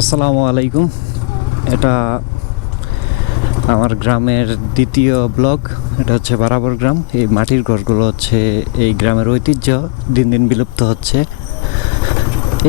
আসসালামু আলাইকুম। এটা আমার গ্রামের দ্বিতীয় ব্লক। এটা হচ্ছে বারাবর গ্রাম। এই মাটির ঘরগুলো হচ্ছে এই গ্রামের ঐতিহ্য, দিন দিন বিলুপ্ত হচ্ছে।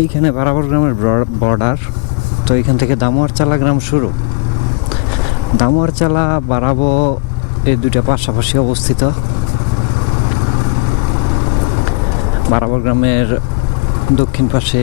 এইখানে বারাবর গ্রামের বর্ডার। তো এইখান থেকে দামোয়ারচালা গ্রাম শুরু। দামোয়ারচালা বারাবো এই দুইটা পাশাপাশি অবস্থিত। বারাবর গ্রামের দক্ষিণ পাশে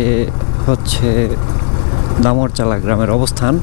হচ্ছে দামোয়ারচালা গ্রামের অবস্থান।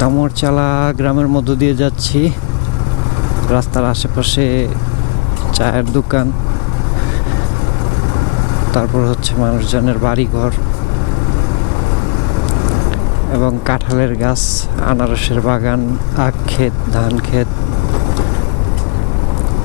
দামোয়ারচালা গ্রামের মধ্য দিয়ে যাচ্ছি। রাস্তার আশেপাশে চায়ের দোকান, তারপর হচ্ছে মানুষজনের বাড়িঘর এবং কাঁঠালের গাছ, আনারসের বাগান, আখ ক্ষেত, ধান ক্ষেত,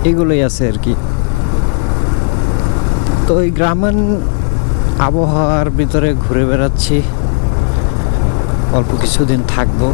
এগুলোই আছে আর কি। তো এই গ্রামীণ আবহাওয়ার ভিতরে ঘুরে বেড়াচ্ছি, অল্প কিছুদিন থাকবো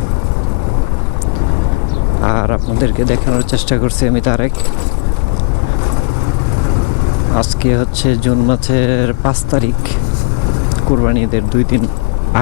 আর আপনাদেরকে দেখানোর চেষ্টা করছি আমি তারেক। আজকে হচ্ছে জুন মাসের 5 তারিখ, কোরবানি ঈদের 2 দিন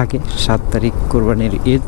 আগে, 7 তারিখ কোরবানির ঈদ।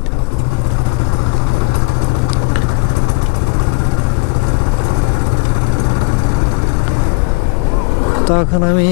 তো এখন আমি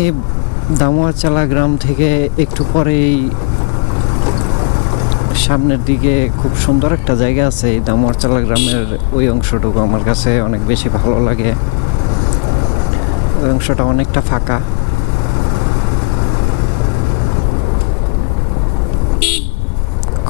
দামোয়ারচালা গ্রাম থেকে একটু পরেই সামনের দিকে খুব সুন্দর একটা জায়গা আছে। এই দামোয়ারচালা গ্রামের ওই অংশটুকু আমার কাছে অনেক বেশি ভালো লাগে। ওই অংশটা অনেকটা ফাঁকা।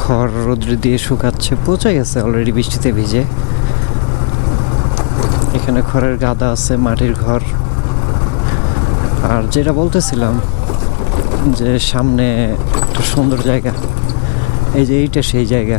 খড় রৌদ্র দিয়ে শুকাচ্ছে, পচে গেছে অলরেডি বৃষ্টিতে ভিজে। এখানে খড়ের গাদা আছে, মাটির ঘর। আর যেটা বলতেছিলাম যে সামনে একটা সুন্দর জায়গা, এই যে এইটা সেই জায়গা।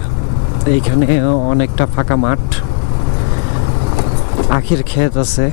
এইখানে অনেকটা ফাঁকা মাঠ, আখের ক্ষেত আছে,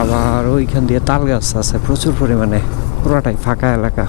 আবার ওইখান দিয়ে তাল গাছ আছে প্রচুর পরিমাণে। পুরোটাই ফাঁকা এলাকা।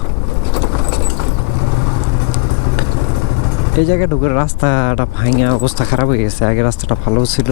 এই জায়গাটুকু রাস্তাটা ভাঙা, অবস্থা খারাপ হয়ে গেছে। আগে রাস্তাটা ভালো ছিল,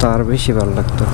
তার বেশি ভালো লাগতো।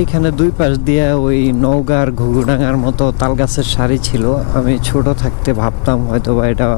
এইখানে দুই পাশ দিয়ে ওই নওগাঁর ঘুঘুডাঙ্গার মতো তাল গাছের সারি ছিল। আমি ছোট থাকতে ভাবতাম হয়তো বা এটা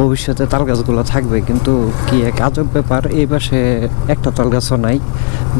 ভবিষ্যতে তাল গাছগুলো থাকবে, কিন্তু কি এক আজব ব্যাপার, এই পাশে একটা তাল গাছও নাই।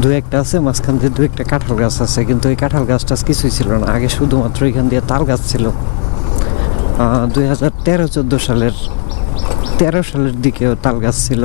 দু একটা আছে, মাঝখান দিয়ে দু একটা কাঁঠাল গাছ আছে, কিন্তু এই কাঁঠাল গাছটা কিছুই ছিল না আগে, শুধুমাত্র এখান দিয়ে তাল গাছ ছিল। 2013-14 সালের 13 সালের দিকেও তাল গাছ ছিল।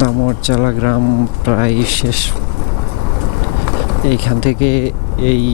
দামোয়ারচালা গ্রাম প্রায় শেষ। এইখান থেকে এই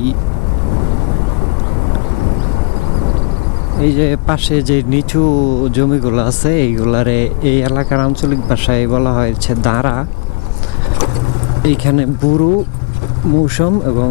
যে পাশে যে নিচু জমিগুলো আছে, এইগুলারে এই এলাকার আঞ্চলিক ভাষায় বলা হয়েছে দাঁড়া। এইখানে বুরু মৌসুম এবং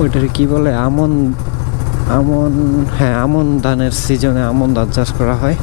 ওইটারে কি বলে, আমন আমন হ্যাঁ, আমন ধানের সিজনে আমন ধান চাষ করা হয়।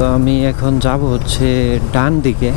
তো আমি এখন যাব হচ্ছে ডান দিকে।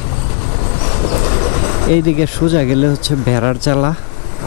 এই দিকে সোজা গেলে হচ্ছে ভেড়ারচালা,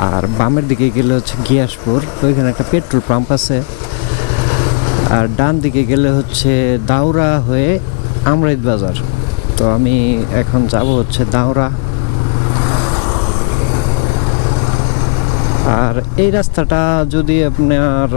আর বামের দিকে গেলে হচ্ছে গিয়াসপুর। ওইখানে একটা পেট্রোল পাম্প আছে। আর ডান দিকে গেলে হচ্ছে দাউরা হয়ে আমরাইত বাজার। তো আমি এখন যাব হচ্ছে দাউরা। আর এই রাস্তাটা যদি আপনার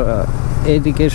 এইদিকে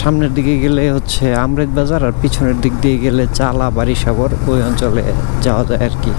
সামনের দিকে গেলে হচ্ছে আমরাইত বাজার, আর পিছনের দিক দিয়ে গেলে চালা, বারিসাগর, ওই অঞ্চলে যাওয়া যায় আর কি।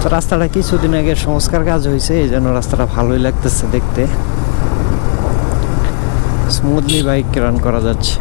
তো রাস্তাটা কিছুদিন আগে সংস্কার কাজ হয়েছে, এই জন্য রাস্তাটা ভালোই লাগতেছে দেখতে। স্মুথলি বাইক রান করা যাচ্ছে।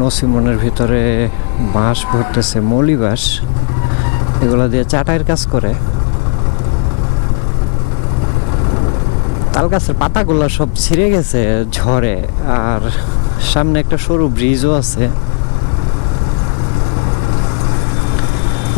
নসিমনের ভিতরে বাঁশ ভরতেছে, মৌলি বাঁশ, এগুলো দিয়ে চাটাইয়ের কাজ করে। তাল গাছের পাতাগুলো সব ছিঁড়ে গেছে ঝড়ে। আর সামনে একটা সরু ব্রিজও আছে।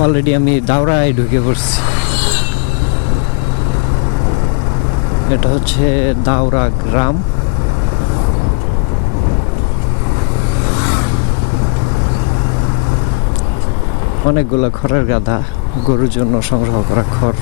অলরেডি আমি দাউরায় ঢুকে পড়ছি। এটা হচ্ছে দাউরা গ্রাম। অনেকগুলো খড়ের গাদা, গরুর জন্য সংগ্রহ করা খড়।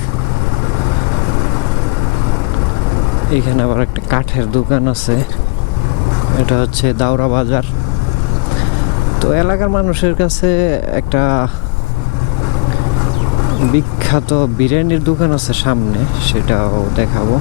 এখানে আবার একটা কাঠের দোকান আছে, এটা হচ্ছে দাউরা বাজার। তো এলাকার মানুষের কাছে একটা বিখ্যাত বিরিয়ানির দোকান আছে সামনে, সেটাও দেখাবো।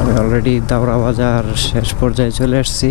আমি অলরেডি দাউরা বাজার শেষ পর্যায়ে চলে আসছি।